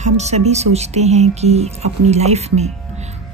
हम सभी सोचते हैं कि अपनी लाइफ में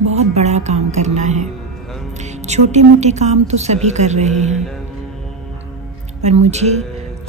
बहुत बड़ा काम करना है। छोटे मोटे काम तो सभी कर रहे हैं, पर मुझे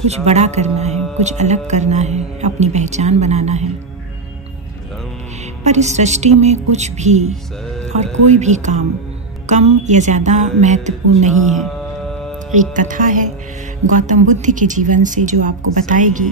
कुछ बड़ा करना है, कुछ अलग करना है, अपनी पहचान बनाना है। पर इस सृष्टि में कुछ भी और कोई भी काम कम या ज़्यादा महत्वपूर्ण नहीं है। एक कथा है गौतम बुद्ध के जीवन से जो आपको बताएगी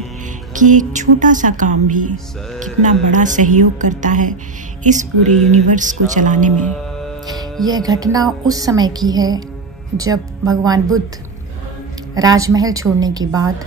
कि एक छोटा सा काम भी कितना बड़ा सहयोग करता है इस पूरे यूनिवर्स को चलाने में। यह घटना उस समय की है जब भगवान बुद्ध राजमहल छोड़ने के बाद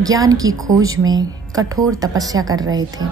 ज्ञान की खोज में कठोर तपस्या कर रहे थे।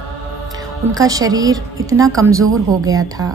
उनका शरीर इतना कमज़ोर हो गया था,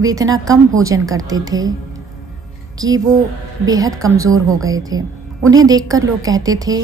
वे इतना कम भोजन करते थे कि वो बेहद कमज़ोर हो गए थे। उन्हें देखकर लोग कहते थे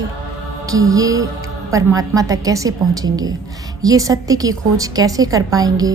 कि ये परमात्मा तक कैसे पहुँचेंगे, ये सत्य की खोज कैसे कर पाएंगे।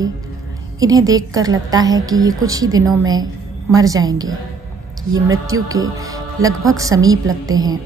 इन्हें देखकर लगता है कि ये कुछ ही दिनों में मर जाएंगे, ये मृत्यु के लगभग समीप लगते हैं।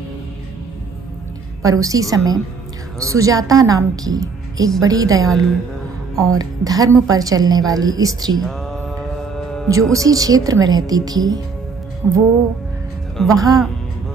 पर उसी समय सुजाता नाम की एक बड़ी दयालु और धर्म पर चलने वाली स्त्री जो उसी क्षेत्र में रहती थी, वो वहाँ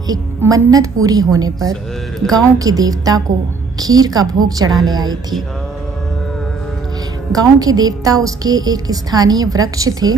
एक मन्नत पूरी होने पर गांव के देवता को खीर का भोग चढ़ाने आई थी। गांव के देवता उसके एक स्थानीय वृक्ष थे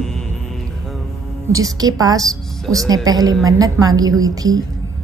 जिसके पास उसने पहले मन्नत मांगी हुई थी,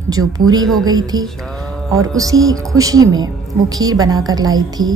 जो पूरी हो गई थी, और उसी खुशी में वो खीर बनाकर लाई थी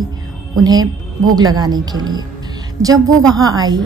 उन्हें भोग लगाने के लिए। जब वो वहाँ आई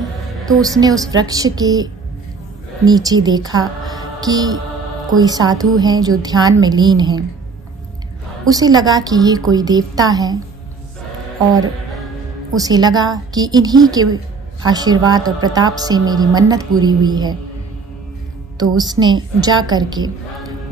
तो उसने उस वृक्ष के नीचे देखा कि कोई साधु हैं जो ध्यान में लीन हैं। उसे लगा कि ये कोई देवता हैं और उसे लगा कि इन्हीं के आशीर्वाद और प्रताप से मेरी मन्नत पूरी हुई है। तो उसने जा कर के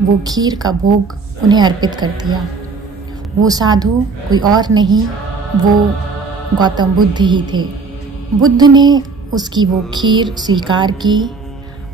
वो खीर का भोग उन्हें अर्पित कर दिया। वो साधु कोई और नहीं, वो गौतम बुद्ध ही थे। बुद्ध ने उसकी वो खीर स्वीकार की,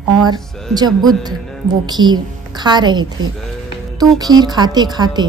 और जब बुद्ध वो खीर खा रहे थे तो खीर खाते खाते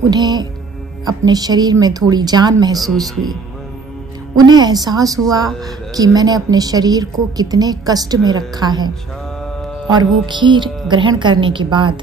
उन्हें अपने शरीर में थोड़ी जान महसूस हुई। उन्हें एहसास हुआ कि मैंने अपने शरीर को कितने कष्ट में रखा है। और वो खीर ग्रहण करने के बाद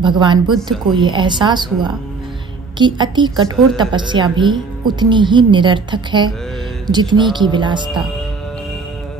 भगवान बुद्ध को ये एहसास हुआ कि अति कठोर तपस्या भी उतनी ही निरर्थक है जितनी की विलासिता।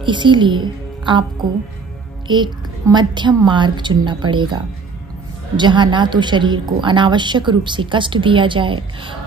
इसीलिए आपको एक मध्यम मार्ग चुनना पड़ेगा, जहाँ ना तो शरीर को अनावश्यक रूप से कष्ट दिया जाए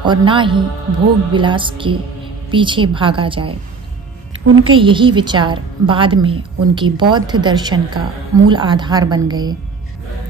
और ना ही भोग विलास के पीछे भागा जाए। उनके यही विचार बाद में उनकी बौद्ध दर्शन का मूल आधार बन गए,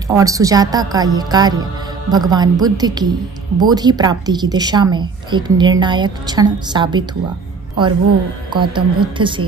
और सुजाता का ये कार्य भगवान बुद्ध की बोधि प्राप्ति की दिशा में एक निर्णायक क्षण साबित हुआ, और वो गौतम बुद्ध से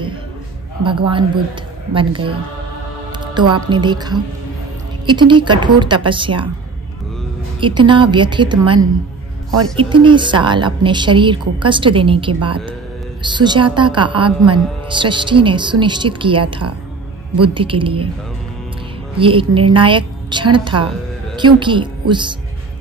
भगवान बुद्ध बन गए। तो आपने देखा, इतनी कठोर तपस्या, इतना व्यथित मन और इतने साल अपने शरीर को कष्ट देने के बाद सुजाता का आगमन सृष्टि ने सुनिश्चित किया था बुद्ध के लिए। ये एक निर्णायक क्षण था, क्योंकि उस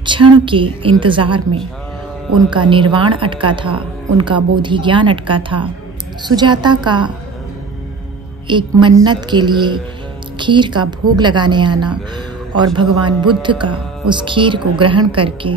क्षण के इंतजार में उनका निर्वाण अटका था, उनका बोधि ज्ञान अटका था। सुजाता का एक मन्नत के लिए खीर का भोग लगाने आना और भगवान बुद्ध का उस खीर को ग्रहण करके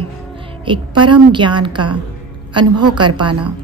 एक परम ज्ञान का अनुभव कर पाना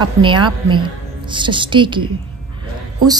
अपने आप में सृष्टि की उस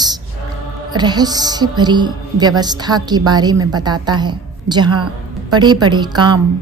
रहस्य भरी व्यवस्था के बारे में बताता है, जहाँ बड़े बड़े काम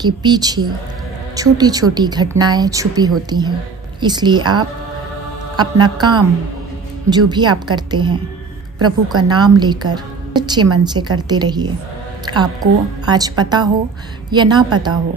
के पीछे छोटी छोटी घटनाएं छुपी होती हैं। इसलिए आप अपना काम जो भी आप करते हैं, प्रभु का नाम लेकर सच्चे मन से करते रहिए। आपको आज पता हो या ना पता हो,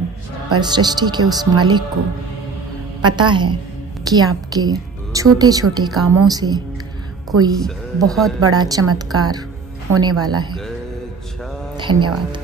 पर सृष्टि के उस मालिक को पता है कि आपके छोटे छोटे कामों से कोई बहुत बड़ा चमत्कार होने वाला है। धन्यवाद।